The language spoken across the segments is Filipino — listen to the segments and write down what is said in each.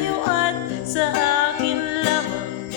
sa'yo at sa akin lamang.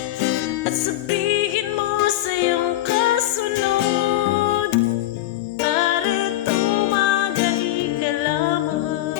At sabihin mo sa iyong kasunod, narito magaling ka lamang.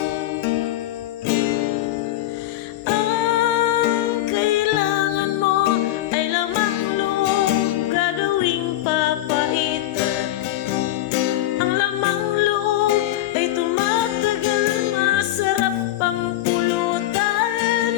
Ang kailangan mo ay lamang loob, gagawing papaitan. Ang lamang loob ay tumatagal, masarap ang pulutan.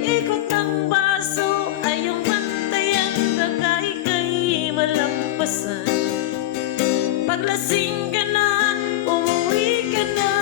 Ikot ng baso ay iyong bantayan, baka ika'y malampasan. Paglasing ka na, umuwi ka na,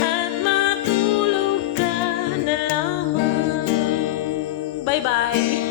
at matulog ka na lamang. Bye-bye!